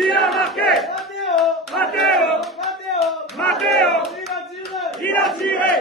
Il a marqué. Matteo. Il a tiré.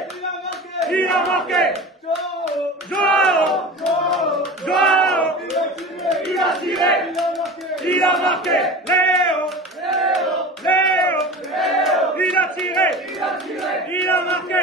Il a marqué. Joao. Il a tiré. Il a marqué. Léo. Il a tiré. Il a marqué.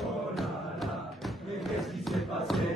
Oh là là, mais qu'est-ce qui s'est passé?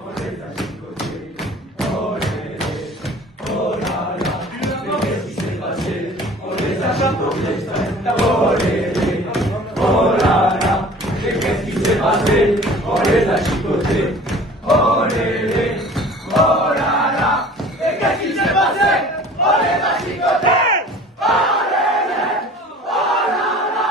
On les a chicotés. Oh là là, mais qu'est-ce qui s'est passé? On les a chicotés. Oh là là, mais qu'est-ce qui s'est passé? On les a chicotés.